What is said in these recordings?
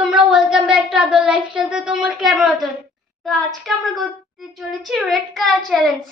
তোমরা welcome back to other lifestyle. তো তোমরা কেমন আছো? তো আজকে আমরা করতে চলেছি রেড কালার চ্যালেঞ্জ।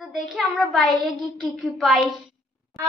তো দেখি আমরা বাইরে গিয়ে কি কি পাই।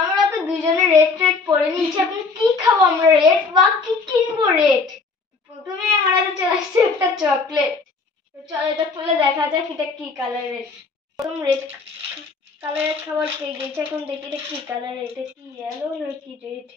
আমরা তো দুজনে রেড রেড পরে নিয়েছি, এখন কি খাবো আমরা? রেড বা কি কিনবো? রেড প্রথমে আমরা তো চলে আসছে একটা চকলেট। তো চলো এটা খুলে দেখা যাক এটা কি কালারের। প্রথম রেড কালারের খাবার পেয়ে গেছি, এখন দেখি এটা কি কালার। এটা কি ইয়েলো নাকি রেড?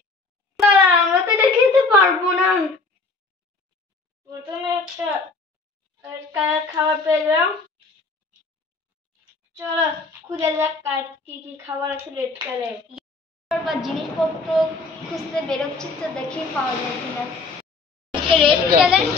আমরা তো এটা খেতে পারবো না। প্রথমে একটা রেড কালার খাবার পেলাম। চলো খুঁজে যাক কার কি কি খাবার আছে রেড কালার বা জিনিসপত্র খুঁজতে বেরোচ্ছি, তো দেখি পাওয়া যায় কিনা। রেড চ্যালেঞ্জ,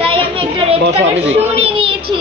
তাই আমি একটা রেড কালার শুনি নিয়েছি।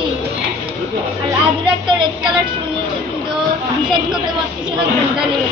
আর আজকে একটা রেড কালার শুনি, কিন্তু ডিসাইড করতে পারতেছি না কোনটা নেব।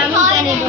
আমি এটা নেব।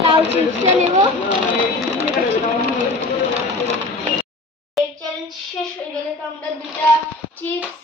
লাল চিপসটা নেব। চ্যালেঞ্জ শেষ হয়ে গেলে তো আমরা দুটা চিপস,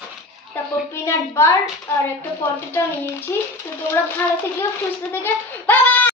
তারপর পিনাট বার আর একটা পটেটো নিয়েছি। তো তোমরা ভালো থেকো, সুস্থ থেকে, বাই বাই।